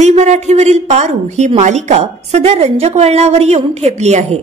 Zee मराठीवरील Paru ही मालिका सध्या रंजक वळणावर येऊन ठेपली आहे।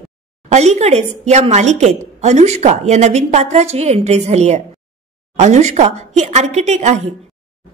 अलीकडेच या मालिकेत अनुष्का या नवीन पात्राची एंट्री झाली आहे। अनुष्का ही आर्किटेक्ट आहे,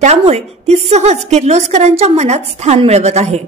त्यामुळे ती सहज किर्लोस्करांच्या मनात स्थान मिळवत आहे।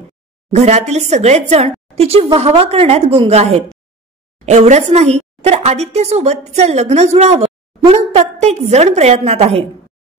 घरातील सगळेच जण तिची वाहवा करण्यात गुंग आहेत। एवढंच नाही तर आदित्य सोबत तिचं लग्न जुळावं म्हणून प्रत्येक जण प्रयत्नात आहे।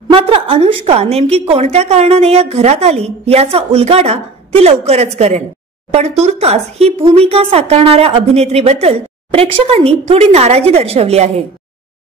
मात्र अनुष्का नेमकी कोणत्या कारणाने या घरात आली याचा उलगडा ती लवकरच करेल। पण तुर्तास ही भूमिका साकारणाऱ्या अभिनेत्रीबद्दल प्रेक्षकांनी थोडी नाराजी दर्शवली आहे।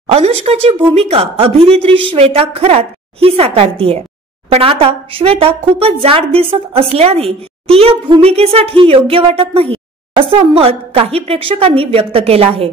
अनुष्काची भूमिका अभिनेत्री श्वेता खरात ही साकारतीये, पण आता श्वेता खूपच जाड दिसत असल्याने ती या भूमिकेसाठी योग्य वाटत नाही असं मत काही प्रेक्षकांनी व्यक्त केलं आहे।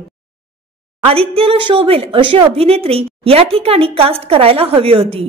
आदित्यला शोभेल अशी अभिनेत्री या ठिकाणी कास्ट करायला हवी होती।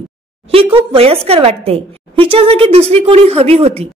ही खूप वयस्कर वाटते, हिच्या जागी दुसरी कोणी हवी होती,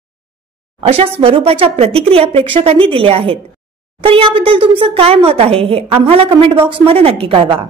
अशा स्वरूपाच्या प्रतिक्रिया प्रेक्षकांनी दिल्या आहेत। तर याबद्दल तुमचं काय मत आहे हे आम्हाला कमेंट बॉक्स मध्ये नक्की कळवा।